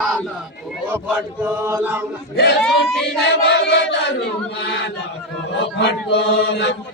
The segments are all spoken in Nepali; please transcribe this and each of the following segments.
फटको लाउन हे छुट्टिने भगत रुमालको फटको लाउन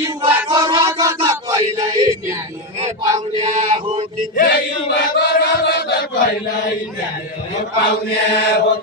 युवाको रगत कहिल्यै न्याय पाउने हो कि हे युवाको रगत कहिल्यै न्याय पाउने हो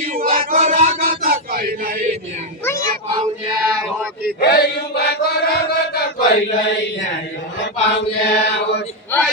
युवाको रगत कहिल्यै न्याय पाउने हो कि हे युवाको रगत कहिल्यै न्याय पाउने हो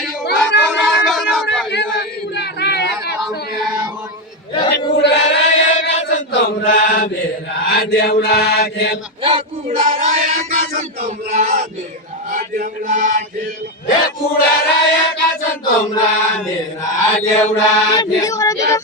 युवाको रगत कहिल्यै कुडा रहेका छन् तम्रा मेरा देउला खेल कुडा रहेका छन् तम्रा मेरा देउला खेल कुडा रहेका छन् तम्रा मेरा देउला खेल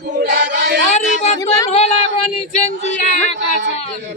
कुडा रहेका होला पनि चेन्जिआएका छन्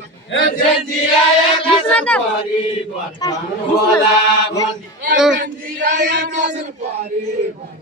चेन्जिआएका छन् परिवर्तन होला भन् चेन्जिआएका छन् परिवर्तन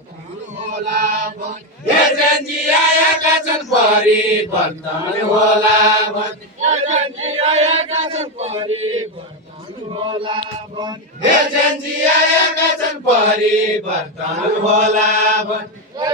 होला भन् चेन्जिआएका छन् परिवर्तन होला भन् चेन्जिआएका छन् परिवर्तन होला भन् चेन्जिआएका छन् परिवर्तन होला भन्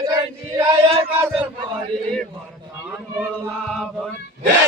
चेन्जिआएका छन् परिवर्तन होला भन्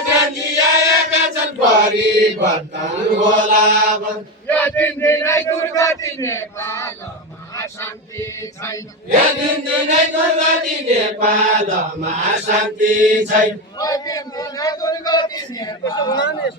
चेन्जिआएका छन् परिवर्तन होला भन् यो दिनदिनै दुर्गति नेपालमा शान्ति छैन यो दिनदिनै दुर्गति नेपालमा शान्ति छैन यो दिनदिनै दुर्गति नेपालमा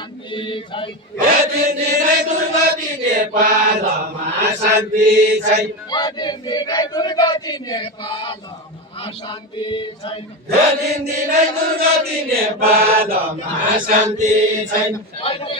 शान्ति छैन यो दिनदिनै दुर्गति नेपालमा शान्ति छैन यो दिनदिनै दुर्गति नेपालमा शान्ति छैन यो दिनदिनै दुर्गति नेपालमा शान्ति छैन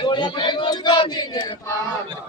दुर्गति नेपालमा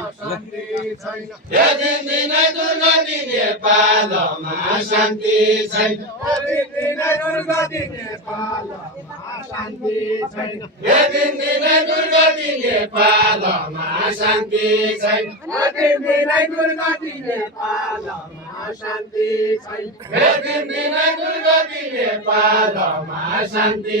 शान्ति छैन यो दिनदिनै दुर्गति नेपालमा शान्ति छैन यो दिनदिनै दुर्गति नेपालमा शान्ति छैन यो दिनदिनै दुर्गति नेपालमा शान्ति छैन यो दिनदिनै दुर्गति नेपालमा शान्ति छैन यो दिनदिनै दुर्गति नेपालमा शान्ति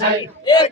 छैन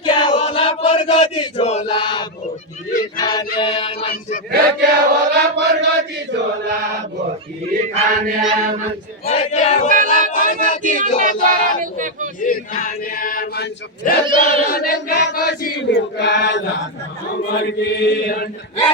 क्या होला प्रगति झोला भोटी खाने मान्छे क्या होला प्रगति झोला भोटी खाने मान्छे क्या होला प्रगति झोला भोटी खाने मान्छे जरानेका खसी उकाला नमर्के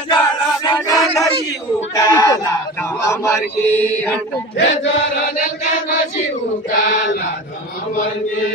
जरानेका खसी उकाला नमर्के जरानेका खसी उकाला नमर्के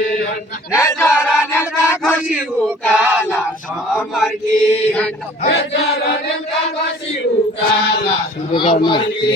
जरानेका खसी उकाला नमर्के जरानेका खसी उकाला नमर्के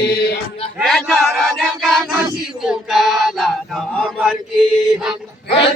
जरानेका खसी उकाला नमर्के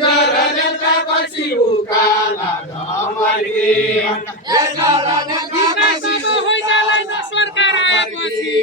जरानेका खसी उकाला नमर्के जरानेका खसी उकाला सरकार आएपछि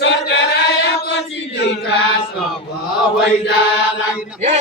सरकार आएपछि विकास अब भइजाला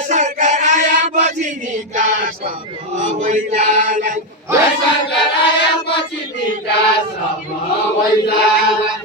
सरकार आएपछि विकास अब भइजाला सरकार आएपछि विकास अब भइजाला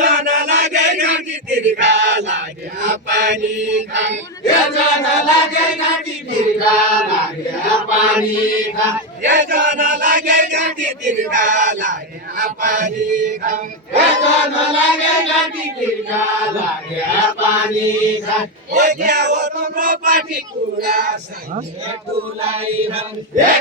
जन लागे घाँटी तिर्खा लाग्या पानी खा जन लागे घाँटी तिर्खा लाग्या पानी खा जन लागे घाँटी तिर्खा लाग्या पानी खा जन लागे घाँटी तिर्खा लाग्या पानी खा क्या हो तिम्रो पार्टी कुरा साइले ठुलाई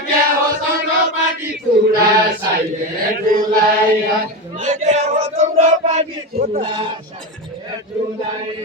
क्या हो तिम्रो पार्टी कुरा साइले ठुलाई क्या हो तिम्रो पार्टी कुरा साइले ठुलाई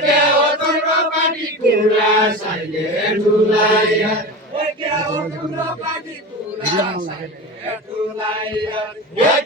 क्या हो तिम्रो पार्टी कुरा साइले ठुलाई क्या हो तिम्रो पार्टी कुरा साइले ठुलाई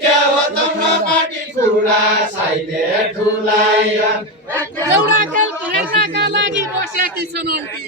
क्या हो तिम्रो पार्टी कुरा साइले ठुलाई एउटा खेल हेर्नका लागि बसेकी छन् अन्टी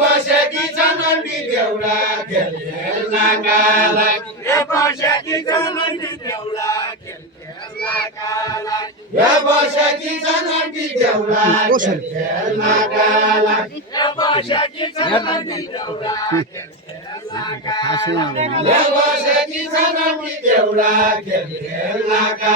बसेकी छन् अन्टी एउटा खेल हेर्नका लागि बसेकी छन् अन्टी एउटा खेल हेर्नका लागि बसेकी छन् अन्टी एउटा खेल हेर्नका लागि बसेकी छन् अन्टी एउटा खेल हेर्नका लागि बसेकी छन् अन्टी एउटा खेल हेर्नका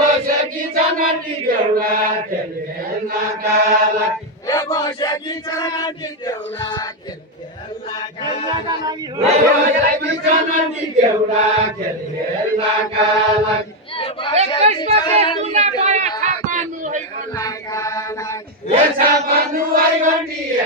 बसेकी छन् अन्टी एउटा खेल हेर्नका लागि बसेकी छन् अन्टी एउटा खेल हेर्नका लागि बसेकी छन् अन्टी एउटा खेल हेर्नका लागि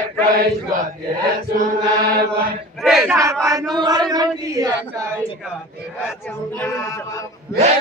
21 गते चुनाव छापानु घन्टी 21 गते चुनाव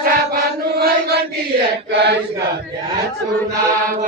छापानु घन्टी 21 गते चुनाव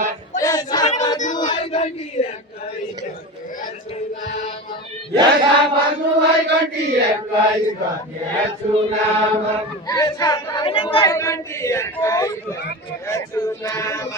छापानु घन्टी 21 गते चुनाव छापानु घन्टी 21 गते चुनाव छापानु घन्टी 21 गते चुनाव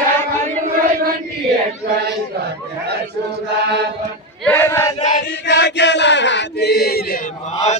छापानु घन्टी 21 गते चुनाव बेलजडीका केला हात्तीले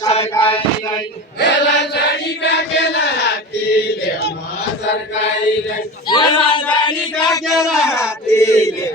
सरकाइलाई बेलजडीका केला हात्तीले सरकाइलाई बेलजडीका केला हात्तीले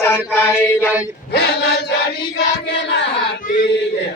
सरकाइलाई बेलजडीका केला हात्तीले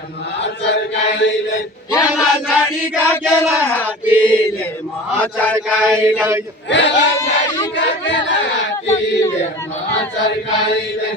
सरकाइलाई बेलजडीका केला हात्तीले सरकाइलाई बेलजडीका केला हात्तीले सरकाइलाई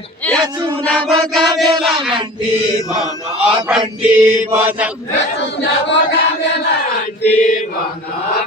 चुनावका बेला घन्टी भन घन्टी बजा चुनावका बेला घन्टी भन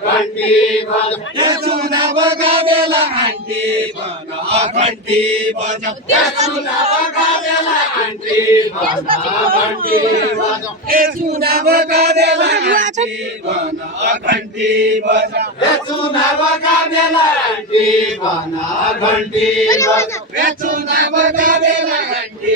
घन्टी बजा चुनावका बेला घन्टी भन घन्टी बजा चुनावका बेला घन्टी भन घन्टी बजा चुनावका बेला घन्टी भन घन्टी बजा चुनावका बेला घन्टी भन घन्टी बजा चुनावका बेला घन्टी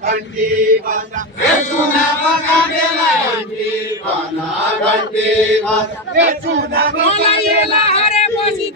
घन्टी बजा चुनावका बेला घन्टी भन घन्टी बजा चुनावका बेला हरेपछि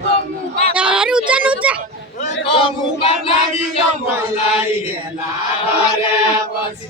मुका लागि जाऊ मलाई हेला हरेपछि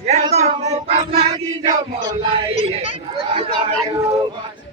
मुका लागि जाऊ मलाई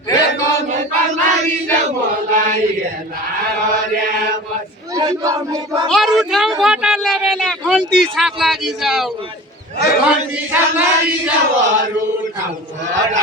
हेला मुका लागि जाऊ मलाई हेला हरेपछि अरू ठाउँबाट बेला घन्टी छाप लागि जाऊ घन्टी छाप लागि जाऊ अरू ठाउँबाट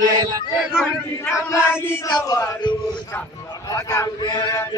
बेला घन्टी छाप लागि जाऊ अरू ठाउँबाट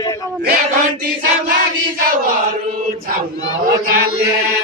घन्टी छाप लागि जाऊ अरू ठाउँबाट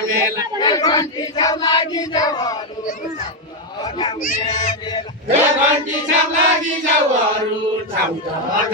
बेला घन्टी छाप लागि जाऊ अरू घन्टी छाप लागि जाऊ अरू ठाउँबाट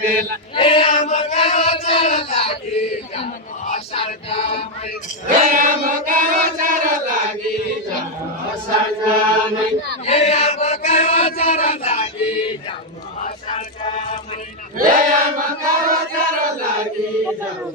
बेला आमाका अचार लागि जाऊ सरकामै आमाका अचार लागि जाऊ सरकामै आमाका अचार लागि जाऊ सरकामै आमाका अचार लागि जाऊ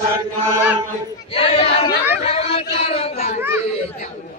सरकामै आमाका अचार लागि जाऊ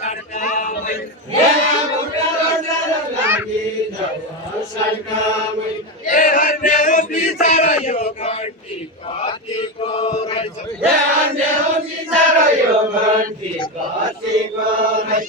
सरकामै आमाका अचार लागि जाऊ सरकामै हन्ने हो बिचारा यो घन्टी कतिको रहेछ हन्ने हो बिचारा यो घन्टी कतिको रहेछ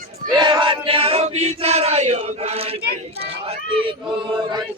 हन्ने हो बिचारा यो घन्टी कतिको रहेछ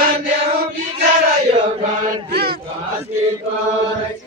हन्ने हो बिचारा यो घन्टी कतिको रहेछ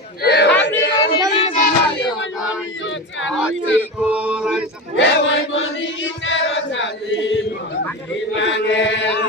हन्ने हो बिचारा यो घन्टी कतिको रहेछ वै मनी तेरो छाती मनी मागेर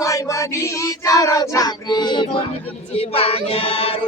वै मनी तेरो छाती मनी मागेर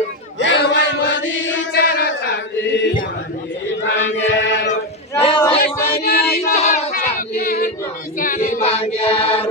वै मनी तेरो छाती मनी मागेर वै मनी तेरो छाती मनी मागेर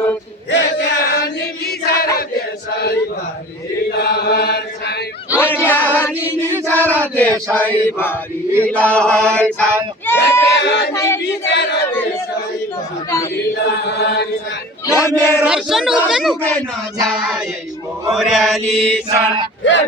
जानी बिचारा देशैभरि लहर छायो जानी बिचारा देशैभरि लहर छायो जानी बिचारा देशैभरि लहर छायो मेरो सुन्दर सुकै नजाए मोर्याली छन्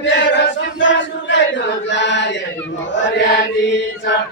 मेरो सुन्दर सुकै नजाए मोर्याली छन्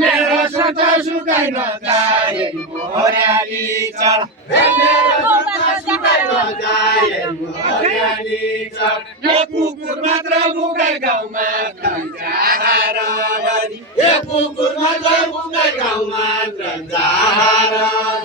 मेरो सुन्दर सुकै नजाए मोर्याली छन् मेरो सुन्दर सुकै नजाए मोर्याली छन् कुकुर मात्र मुकै गाउँमा जाहार गरी कुकुर मात्र मुकै गाउँमा जाहार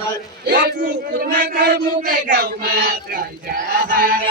गरी कुकुर मात्र मुकै गाउँमा जाहार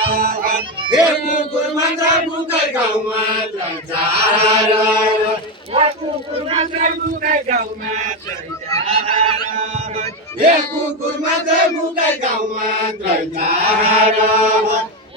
गरी कुकुर मात्र मुकै गाउँमा जाहार गरी कुकुर मात्र मुकै गाउँमा जाहार गरी कुकुर मात्र मुकै गाउँमा जाहार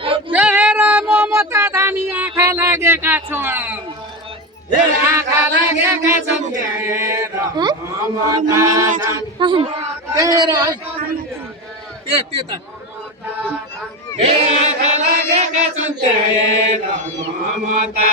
तेरा ममता धामी आँखा लागेका छन् आँखा लागेका छन् तेरा ममता तेरा त्यता आँखा लागेका छन् तेरा ममता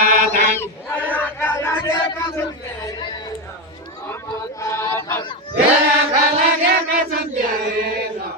हे आँखा लागेका छन् त्यहाँ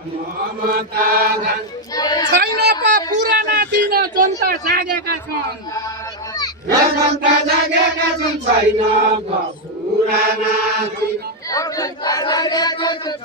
ममता धान छैन पा पुराना दिन जनता जागेका छन् जनता जागेका छन् छैन पुराना दिन जनता जागेका छन्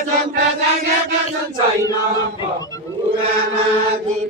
जनता जागेका छन् छैन पुराना दिन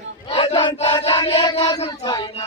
जनता जागेका छन् छैन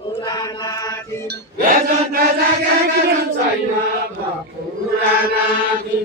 पुराना दिन जनता जागेका छन् छैन पुराना दिन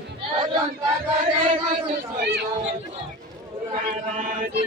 जनता जागेका छन् छैन पुराना दिन